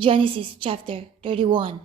Genesis chapter 31.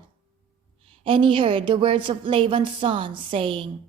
And he heard the words of Laban's sons, saying,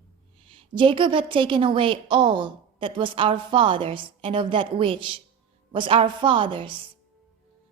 Jacob had taken away all that was our father's, and of that which was our father's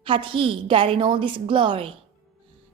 hath he gotten all this glory.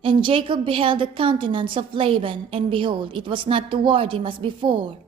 And Jacob beheld the countenance of Laban, and behold, it was not toward him as before.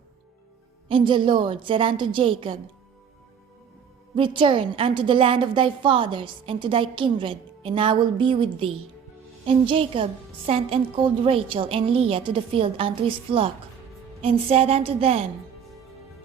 And the Lord said unto Jacob, Return unto the land of thy fathers, and to thy kindred, and I will be with thee. And Jacob sent and called Rachel and Leah to the field unto his flock, and said unto them,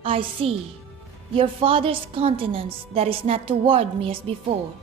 I see your father's countenance that is not toward me as before,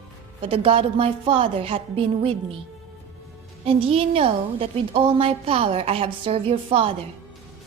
but the God of my father hath been with me. And ye know that with all my power I have served your father,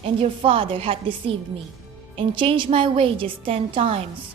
and your father hath deceived me, and changed my wages 10 times.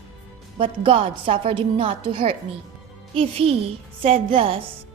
But God suffered him not to hurt me. If he said thus,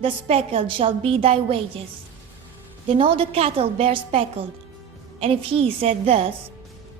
The speckled shall be thy wages, then all the cattle bear speckled. And if he said thus,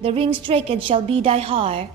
The ring-straked shall be thy hire,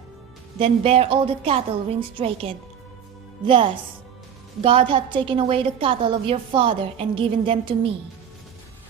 then bear all the cattle ring-straked. Thus God hath taken away the cattle of your father, and given them to me.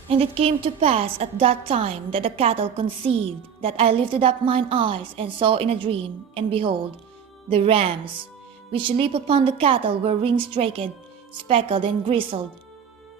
And it came to pass at that time that the cattle conceived, that I lifted up mine eyes, and saw in a dream, and behold, the rams, which leap upon the cattle, were ring-straked, speckled, and grizzled.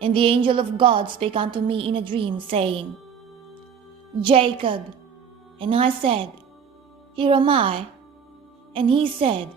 And the angel of God spake unto me in a dream, saying, Jacob. And I said, Here am I. And he said,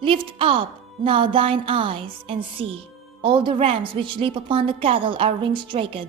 Lift up now thine eyes, and see, all the rams which leap upon the cattle are ring-straked,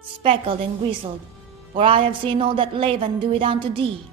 speckled, and grizzled. For I have seen all that Laban doeth unto thee.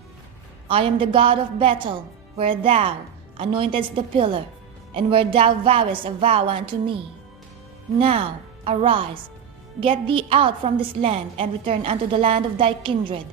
I am the God of Bethel, where thou anointedst the pillar, and where thou vowest a vow unto me. Now arise, get thee out from this land, and return unto the land of thy kindred.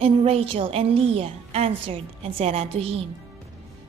And Rachel and Leah answered and said unto him,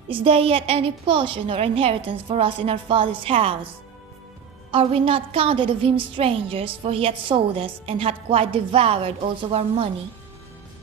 Is there yet any portion or inheritance for us in our father's house? Are we not counted of him strangers? For he hath sold us, and hath quite devoured also our money.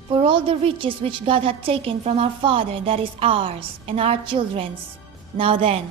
For all the riches which God hath taken from our father, that is ours, and our children's. Now then,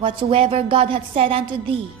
whatsoever God hath said unto thee,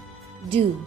do.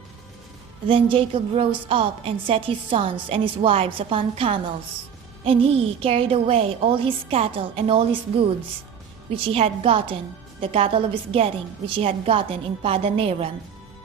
Then Jacob rose up, and set his sons and his wives upon camels. And he carried away all his cattle and all his goods, which he had gotten, the cattle of his getting, which he had gotten in Paddan Aram,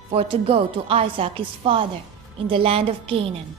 for to go to Isaac his father in the land of Canaan.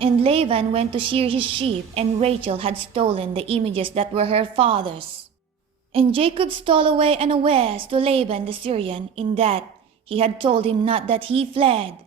And Laban went to shear his sheep, and Rachel had stolen the images that were her father's. And Jacob stole away unawares to Laban the Syrian, in that he had told him not that he fled.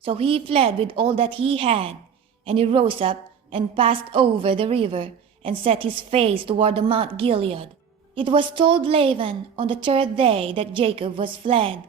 So he fled with all that he had, and he rose up and passed over the river, and set his face toward the Mount Gilead. It was told Laban on the 3rd day that Jacob was fled.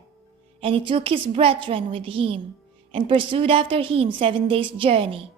And he took his brethren with him, and pursued after him 7 days' journey.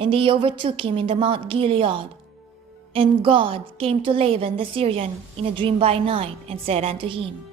And they overtook him in the Mount Gilead. And God came to Laban the Syrian in a dream by night, and said unto him,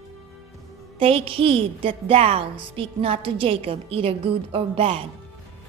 Take heed that thou speak not to Jacob either good or bad.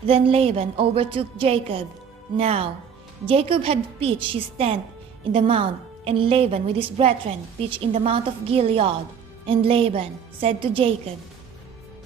Then Laban overtook Jacob. Now Jacob had pitched his tent in the mount, and Laban with his brethren pitched in the mount of Gilead. And Laban said to Jacob,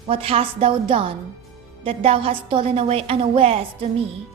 What hast thou done, that thou hast stolen away unawares to me,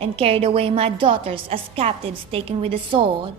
and carried away my daughters as captives taken with the sword?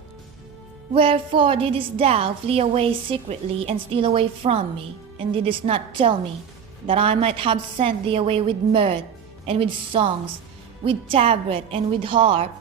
Wherefore didst thou flee away secretly, and steal away from me, and didst not tell me, that I might have sent thee away with mirth, and with songs, with tabret, and with harp,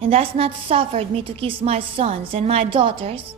and hast not suffered me to kiss my sons and my daughters?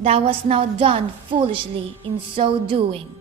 Thou hast now done foolishly in so doing.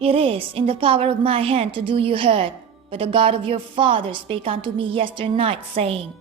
It is in the power of my hand to do you hurt, but the God of your father spake unto me yesternight, saying,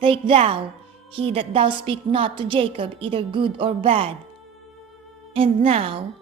Take thou heed that thou speak not to Jacob either good or bad. And now,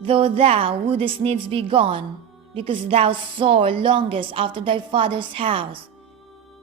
though thou wouldest needs be gone, because thou sore longest after thy father's house,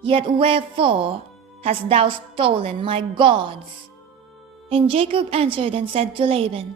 yet wherefore hast thou stolen my gods? And Jacob answered and said to Laban,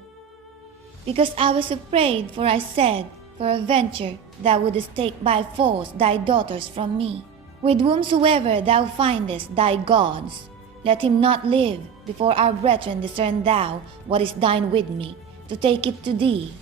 Because I was afraid, for I said, Peradventure thou wouldest take by force thy daughters from me. With whomsoever thou findest thy gods, let him not live. Before our brethren discern thou what is thine with me, to take it to thee.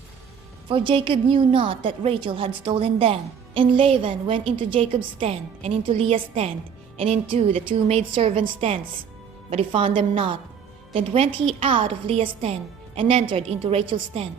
for Jacob knew not that Rachel had stolen them. And Laban went into Jacob's tent, and into Leah's tent, and into the two maidservants' tents, but he found them not. Then went he out of Leah's tent, and entered into Rachel's tent.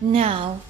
Now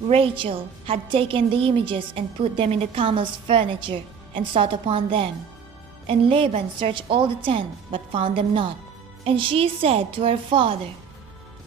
Rachel had taken the images and put them in the camel's furniture, and sat upon them. And Laban searched all the tent, but found them not. And she said to her father,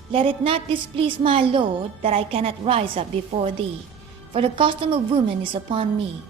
Let it not displease my lord that I cannot rise up before thee, for the custom of women is upon me.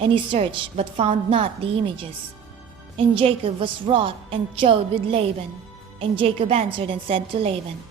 And he searched, but found not the images. And Jacob was wroth and chode with Laban. And Jacob answered and said to Laban,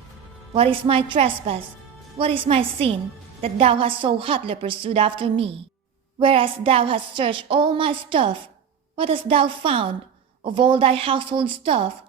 What is my trespass? What is my sin, that thou hast so hotly pursued after me? Whereas thou hast searched all my stuff, what hast thou found of all thy household stuff?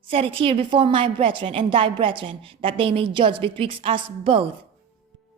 Set it here before my brethren and thy brethren, that they may judge betwixt us both.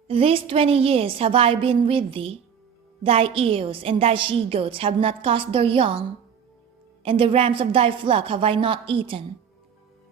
These 20 years have I been with thee. Thy ewes and thy she-goats have not cast their young, and the rams of thy flock have I not eaten.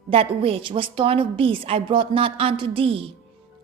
That which was torn of beasts I brought not unto thee.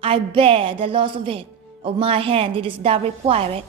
I bear the loss of it. Of my hand didst thou require it.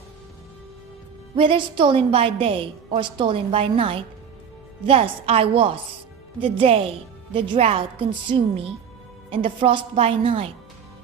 Whether stolen by day or stolen by night, thus I was. The day the drought consumed me, and the frost by night,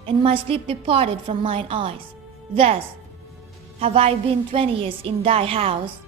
and my sleep departed from mine eyes. Thus have I been 20 years in thy house.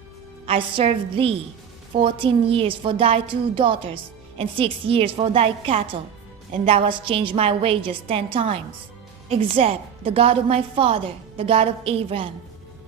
I served thee 14 years for thy 2 daughters, and 6 years for thy cattle, and thou hast changed my wages 10 times. Except the God of my father, the God of Abraham,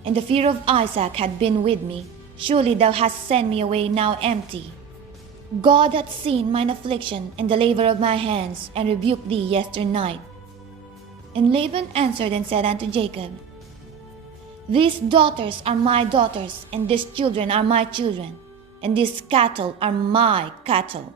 and the fear of Isaac had been with me, surely thou hast sent me away now empty. God hath seen mine affliction and the labor of my hands, and rebuked thee yesternight. And Laban answered and said unto Jacob, These daughters are my daughters, and these children are my children, and these cattle are my cattle,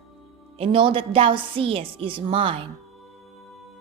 and all that thou seest is mine.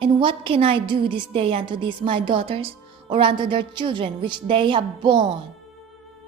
And what can I do this day unto these my daughters, or unto their children which they have borne?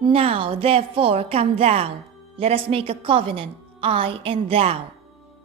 Now therefore come thou, let us make a covenant, I and thou,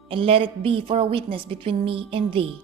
and let it be for a witness between me and thee.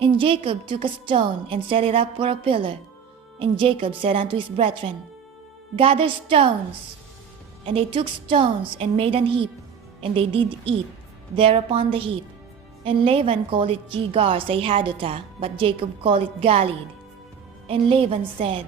And Jacob took a stone and set it up for a pillar. And Jacob said unto his brethren, Gather stones. And they took stones and made an heap, and they did eat thereupon the heap. And Laban called it Jegar-sahadutha, but Jacob called it Galeed. And Laban said,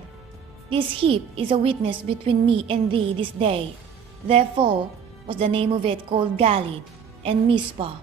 This heap is a witness between me and thee this day. Therefore was the name of it called Galeed, and Mizpah.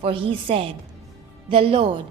For he said, The Lord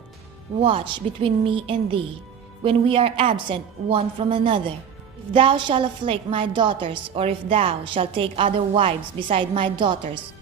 watch between me and thee, when we are absent one from another. If thou shalt afflict my daughters, or if thou shalt take other wives beside my daughters,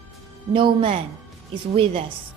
no man is with us.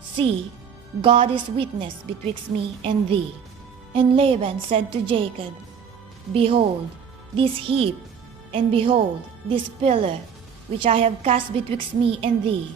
See, God is witness betwixt me and thee. And Laban said to Jacob, Behold this heap, and behold this pillar, which I have cast betwixt me and thee.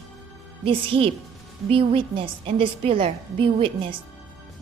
This heap be witness, and this pillar be witness,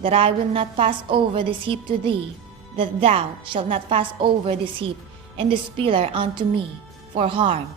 that I will not pass over this heap to thee, that thou shalt not pass over this heap and this pillar unto me for harm.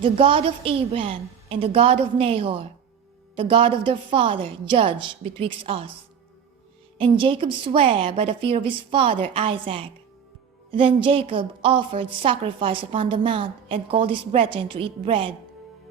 The God of Abraham and the God of Nahor, the God of their father, judge betwixt us. And Jacob sware by the fear of his father Isaac. Then Jacob offered sacrifice upon the mount, and called his brethren to eat bread.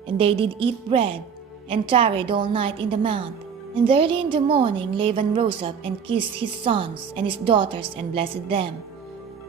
And they did eat bread, and tarried all night in the mount. And early in the morning Laban rose up, and kissed his sons and his daughters, and blessed them.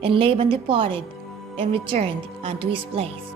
And Laban departed, and returned unto his place.